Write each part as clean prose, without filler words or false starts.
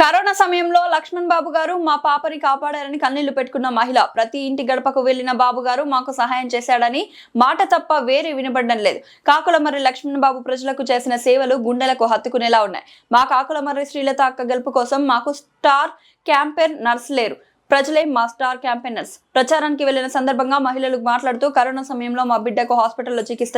Corona సమయంలో లక్ష్మణ్ బాబు గారు మా పాపని కాపాడారని కన్నీళ్లు పెట్టుకున్న మహిళ. ప్రతి ఇంటి గడపకు వెళ్లిన బాబు గారు మాకు సహాయం చేశాడని మాట తప్ప వేరే వినబడడం లేదు. కాకులమర్రి లక్ష్మణ్ బాబు ప్రజలకు చేసిన సేవలు గుండెలకు హత్తుకునేలా ఉన్నాయి. మా కాకులమర్రి శ్రీలత అక్క గెలుపు కోసం మాకు స్టార్ క్యాంపెయిన్ నర్స్ లేరు, ప్రజలే మా స్టార్ క్యాంపెయినర్స్. ప్రచారానికి వెళ్లిన సందర్భంగా మహిళలు మాట్లాడుతూ కరోనా సమయంలో మా బిడ్డకు హాస్పిటల్లో చికిత్స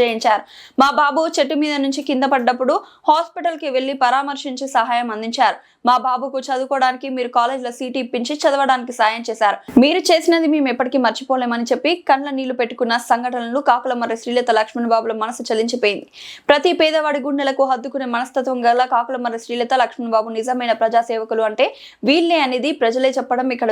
చేయించారు. మా బాబు చెట్టు మీద నుంచి కింద పడ్డప్పుడు హాస్పిటల్ కి వెళ్లి పరామర్శించి సహాయం అందించారు. మా బాబుకు చదువుకోవడానికి మీరు కాలేజీలో సీటు ఇప్పించి చదవడానికి సాయం చేశారు. మీరు చేసినది మేము ఎప్పటికీ మర్చిపోలేమని చెప్పి కండ్ల నీళ్లు పెట్టుకున్న సంఘటనలు కాకులమర్రి శ్రీలత లక్ష్మణ్ బాబుల మనసు చలించిపోయింది. ప్రతి పేదవాడి గుండెలకు హత్తుకునే మనస్తత్వం గల కాకులమర్రి శ్రీలత లక్ష్మణ్ బాబు నిజమైన ప్రజాసేవకులు అంటే వీళ్ళే అనేది ప్రజలే చెప్పడం ఇక్కడ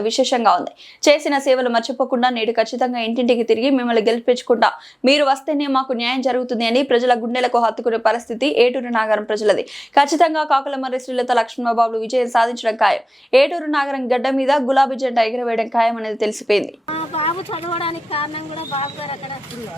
విశేషంగా ఉంది. చేసిన సేవలు మర్చిపోకుండా నేడు ఖచ్చితంగా ఇంటింటికి తిరిగి మిమ్మల్ని గెలిపించుకుంటా, మీరు వస్తేనే మాకు న్యాయం జరుగుతుంది అని ప్రజల గుండెలకు హత్తుకునే పరిస్థితి ఏటూరు నాగరం ప్రజలది. ఖచ్చితంగా కాకులమర్రి శ్రీలత లక్ష్మణ బాబులు విజయం సాధించడం ఖాయం. ఏటూరు నాగరం గడ్డ మీద గులాబీ జెండా ఎగరవేయడం ఖాయం అనేది తెలిసిపోయింది. బాబు చదవడానికి కారణం కూడా బాబు గారు అక్కడ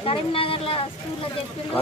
కరీంనగర్ లో స్కూల్లో చెప్పిండు,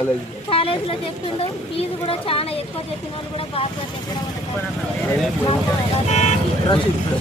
కాలేజీలో చెప్పిండు. ఫీజు కూడా చాలా ఎక్కువ చెప్పిన వాళ్ళు కూడా బాబు గారు చెప్పడం.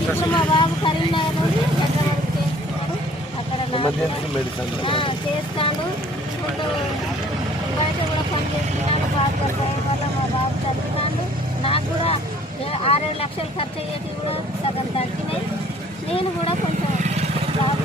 ఇప్పుడు మా బాబు కరీంనగర్ నుంచి అక్కడ చేస్తాడు. బయట కూడా పని చేస్తున్నాడు. బాబు గారు వల్ల మా బాబు చదివినాడు. నాకు కూడా 6-7 లక్షలు ఖర్చు అయ్యేవి కూడా సగం తగ్గినాయి. నేను కూడా కొంచెం బాబు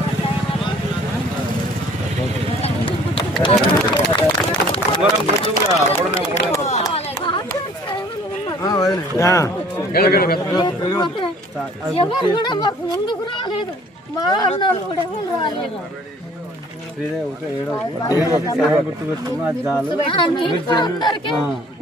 ఎవరు కూడా మాకు ముందుకు రాలేదు. మా అన్నలు కూడా రాలేదు.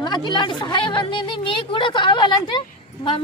మాకు ఇలాంటి సహాయం అందింది. మీకు కూడా కావాలంటే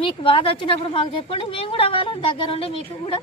మీకు బాధ వచ్చినప్పుడు మాకు చెప్పండి, మేము కూడా వాళ్ళని దగ్గర ఉండి మీకు కూడా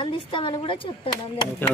అందిస్తామని కూడా చెప్తాడు అందరికీ.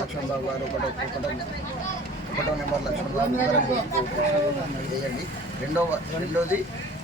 లక్ష్మణ్ బాబు గారు ఒకటో నెంబర్ లక్ష్మణ్ బాబు గారు చేయండి. రెండోది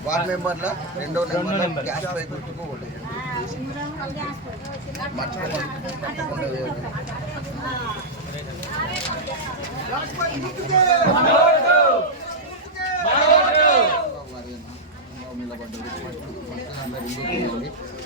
వార్డ్ మెంబర్ల రెండో నెంబర్ల గ్యాస్ పై గుర్తుకు ఓటేయండి. మర్చిపోకుండా వేయండి.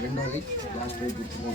రెండోది గ్యాస్ పై గుర్తుకు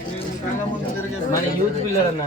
యూత్ పిల్లర్ అని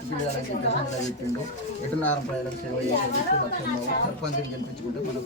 చెప్పేసి పెట్టిండు. ఎటునారం ప్రజలకు సేవ చేసే లక్ష్మణ్ బాబు సర్పంచ్ని గెలిపించుకుంటే మనం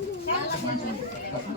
మంచిగా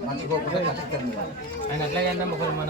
మర్చిపోకుండా ఖచ్చితంగా ఆయన అట్లాగంటే మన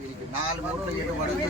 దీనికి 4 ఓట్లు ఇవ్వబడుతుంది.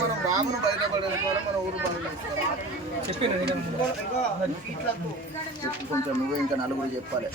మనం బాబును బయటపడేది ద్వారా మన ఊరు కొంచెం నువ్వే ఇంకా నలుగురు చెప్పాలి.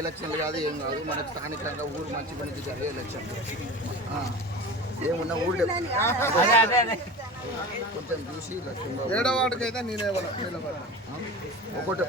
ఎలక్షన్లు కాదు ఏం కాదు, మనకు స్థానికంగా ఊరు మంచి పనికి జరిగే ఎలక్షన్. ఏమున్నా ఊళ్ళో కొంచెం చూసి ఏడో వాడికి అయితే నేనే ఒకటి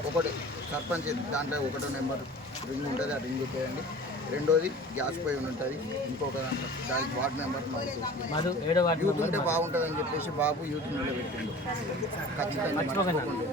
సర్పంచ్ దాంట్లో ఒకటో నెంబర్ రింగ్ ఉంటుంది, ఆ రింగ్ చేయండి. రెండోది గ్యాస్ పై ఉంటుంది. ఇంకొక దాంట్లో దానికి వార్డ్ మెంబర్ యూత్ ఉంటే బాగుంటుందని చెప్పేసి బాబు యూత్ నిలబెట్టిండు. ఖచ్చితంగా మర్చిపోకండి.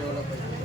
డెవలప్ అవుతుంది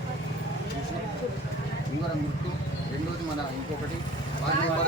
ఇంకొక గుర్తు. రెండోది మన ఇంకొకటి వార్డ్ నెంబర్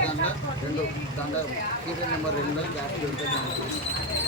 దాంట్లో దాంట్లో సీరియల్ నెంబర్ 2 గ్యాస్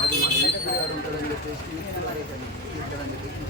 అది మన యూత్ పిల్లగాడు ఉంటాడని చెప్పేసి యూత్ పిల్లగాడే ఉంటాడని చెప్పేసి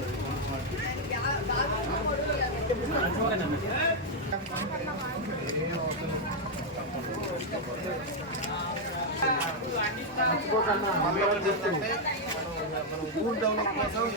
ఊరు డెవలప్ కోసం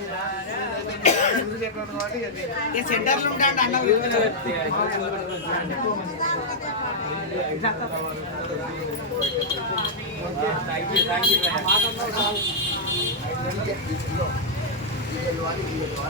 సెంటర్లు ఉంటాడు అన్న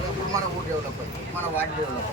ఇప్పుడు మన ఊరు డెవలప్ అయ్యి మన వార్డు డెవలప్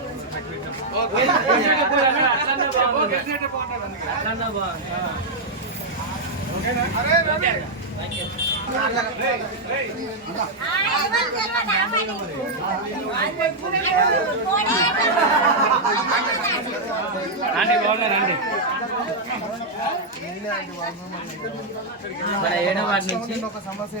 ఒక సమస్య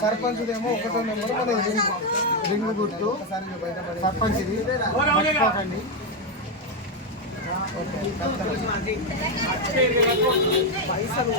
సర్పంచ్దేమో ఒకటో నెంబర్ మన రింగ్ గుర్తు సర్పంచ్ మర్చిపోకండి. పైసలు